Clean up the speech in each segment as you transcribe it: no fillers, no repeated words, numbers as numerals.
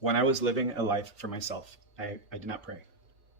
When I was living a life for myself, I did not pray.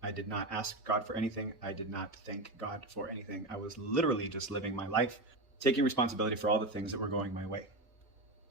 I did not ask God for anything. I did not thank God for anything. I was literally just living my life, taking responsibility for all the things that were going my way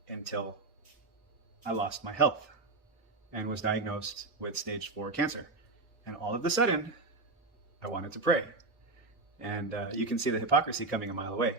until I lost my health and was diagnosed with stage 4 cancer. And all of a sudden, I wanted to pray. And you can see the hypocrisy coming a mile away.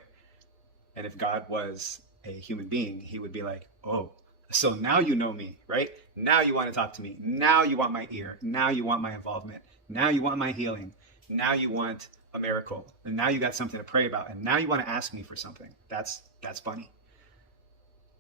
And if God was a human being, he would be like, oh, so now you know me, right? Now you want to talk to me. Now you want my ear. Now you want my involvement. Now you want my healing. Now you want a miracle. And now you got something to pray about. And now you want to ask me for something. That's funny.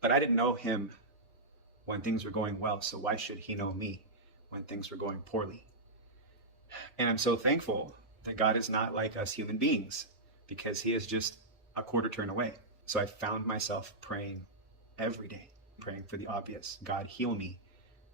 But I didn't know him when things were going well. So why should he know me when things were going poorly? And I'm so thankful that God is not like us human beings, because he is just a quarter turn away. So I found myself praying every day, praying for the obvious. God, heal me.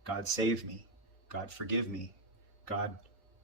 God, save me. God, forgive me. God,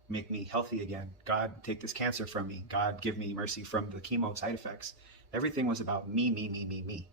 make me healthy again. God, take this cancer from me. God, give me mercy from the chemo side effects. Everything was about me, me, me, me, me.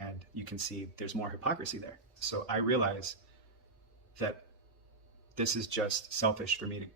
And you can see there's more hypocrisy there. So I realize that this is just selfish for me to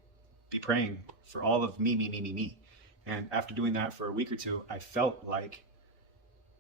be praying for all of me, me, me, me, me. And after doing that for a week or two, I felt like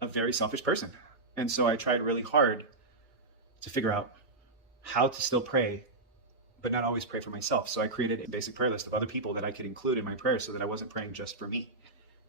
a very selfish person. And so I tried really hard to figure out how to still pray, but not always pray for myself. So I created a basic prayer list of other people that I could include in my prayers so that I wasn't praying just for me.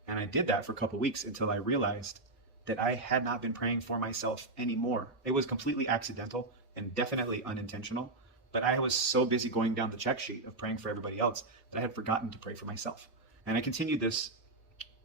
And I did that for a couple of weeks until I realized that I had not been praying for myself anymore. It was completely accidental and definitely unintentional, but I was so busy going down the check sheet of praying for everybody else that I had forgotten to pray for myself. And I continued this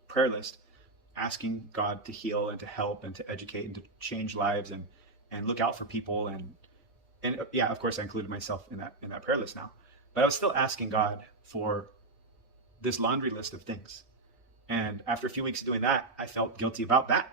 prayer list, asking God to heal and to help and to educate and to change lives and look out for people. And yeah, of course I included myself in that prayer list now, but I was still asking God for this laundry list of things. And after a few weeks of doing that, I felt guilty about that.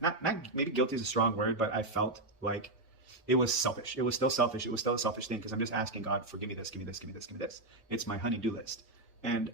Not maybe guilty is a strong word, but I felt like it was selfish. It was still selfish. It was still a selfish thing because I'm just asking God for give me this, give me this, give me this, give me this. It's my honey-do list. And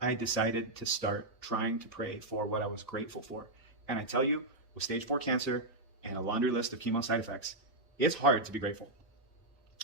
I decided to start trying to pray for what I was grateful for. And I tell you, with stage 4 cancer and a laundry list of chemo side effects, it's hard to be grateful.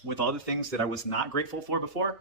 With all the things that I was not grateful for before,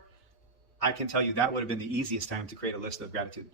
I can tell you that would have been the easiest time to create a list of gratitude.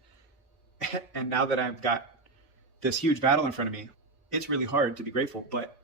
And now that I've got this huge battle in front of me, it's really hard to be grateful, but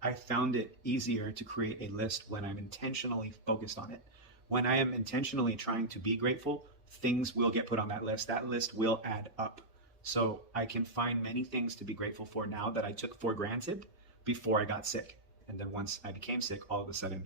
I found it easier to create a list when I'm intentionally focused on it. When I am intentionally trying to be grateful, things will get put on that list. That list will add up. So I can find many things to be grateful for now that I took for granted before I got sick. And then once I became sick, all of a sudden,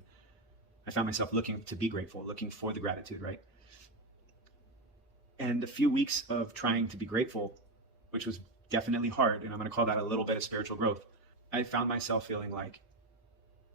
I found myself looking to be grateful, looking for the gratitude, right? And a few weeks of trying to be grateful, which was definitely hard, and I'm going to call that a little bit of spiritual growth, I found myself feeling like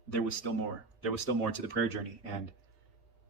there was still more. There was still more to the prayer journey, and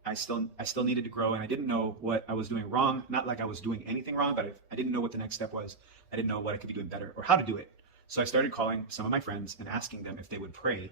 I still needed to grow, and I didn't know what I was doing wrong. Not like I was doing anything wrong, but I didn't know what the next step was. I didn't know what I could be doing better or how to do it. So I started calling some of my friends and asking them if they would pray,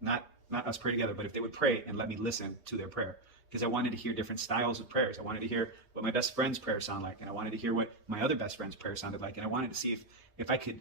not us pray together, but if they would pray and let me listen to their prayer. Because I wanted to hear different styles of prayers. I wanted to hear what my best friend's prayers sound like, and I wanted to hear what my other best friend's prayer sounded like, and I wanted to see if I could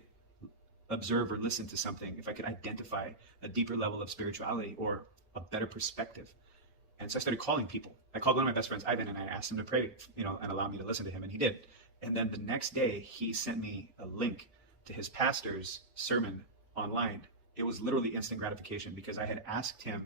observe or listen to something, if I could identify a deeper level of spirituality or a better perspective. And so I started calling people. I called one of my best friends, Ivan, and I asked him to pray, and allow me to listen to him, and he did. And then the next day, he sent me a link to his pastor's sermon online. It was literally instant gratification because I had asked him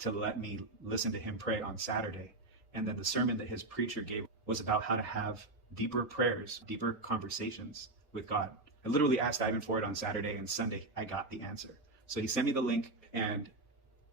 to let me listen to him pray on Saturday. And then the sermon that his preacher gave was about how to have deeper prayers, deeper conversations with God. I literally asked Ivan for it on Saturday, and Sunday I got the answer. So he sent me the link, and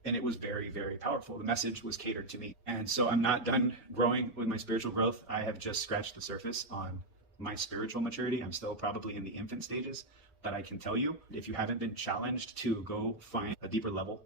it was very, very powerful. The message was catered to me. And so I'm not done growing with my spiritual growth. I have just scratched the surface on my spiritual maturity. I'm still probably in the infant stages, but I can tell you, if you haven't been challenged to go find a deeper level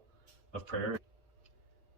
of prayer,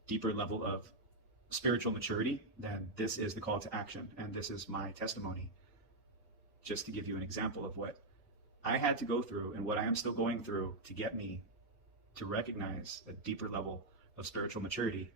deeper level of spiritual maturity, then this is the call to action. And this is my testimony, just to give you an example of what I had to go through and what I am still going through to get me to recognize a deeper level of spiritual maturity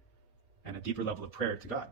and a deeper level of prayer to God.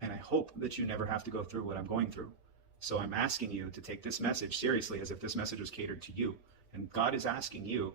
And I hope that you never have to go through what I'm going through. So I'm asking you to take this message seriously, as if this message was catered to you. And God is asking you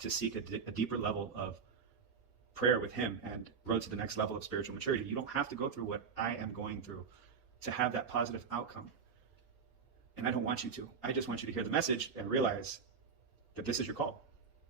to seek a deeper level of prayer with him and grow to the next level of spiritual maturity. You don't have to go through what I am going through to have that positive outcome. And I don't want you to. I just want you to hear the message and realize that this is your call.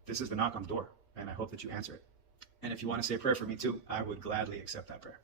This is the knock on the door, and I hope that you answer it. And if you want to say a prayer for me too, I would gladly accept that prayer.